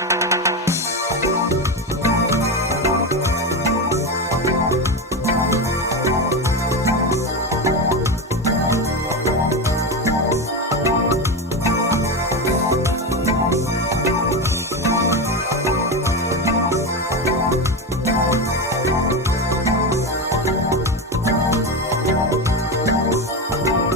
Of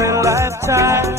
a lifetime,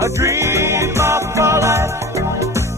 a dream of a life,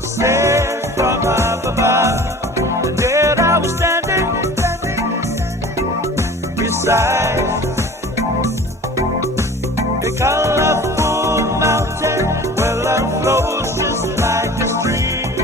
stand from up above. And there I was standing beside a colorful mountain where love flows just like a stream.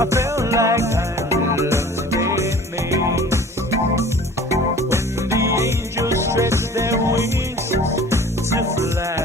I felt like I belonged to me. Stretch their wings to fly,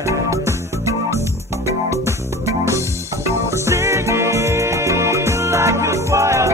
singing like a choir,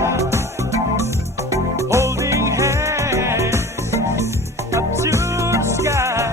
holding hands up to the sky.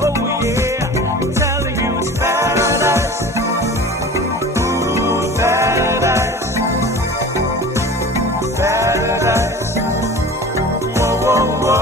Oh yeah, telling you it's paradise, ooh paradise, paradise. Whoa whoa whoa.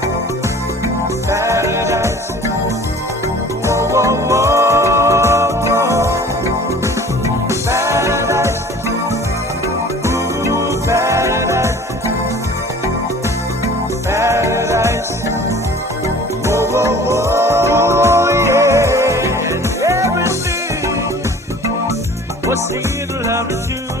Singing lovely tune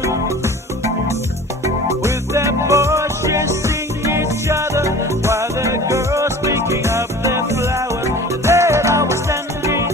with their boys chasing each other while the girls picking up their flowers. And there I was standing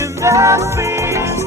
in their fields,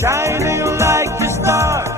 shining like the stars,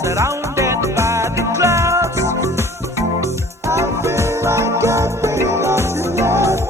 surrounded by the clouds. I feel like I've been up to love.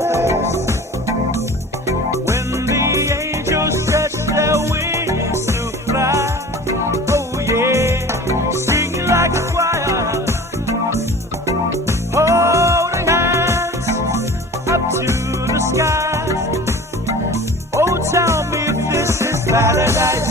Paradise,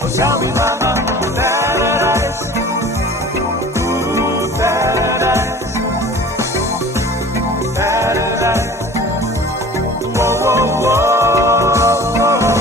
oh tell me mama, paradise, ooh paradise, paradise, whoa whoa whoa,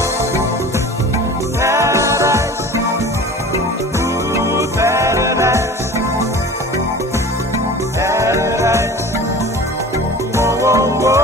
paradise, ooh paradise, paradise, whoa whoa whoa.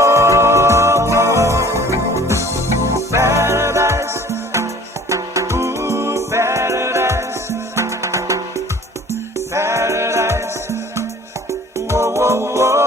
Paradise, whoa, whoa, whoa.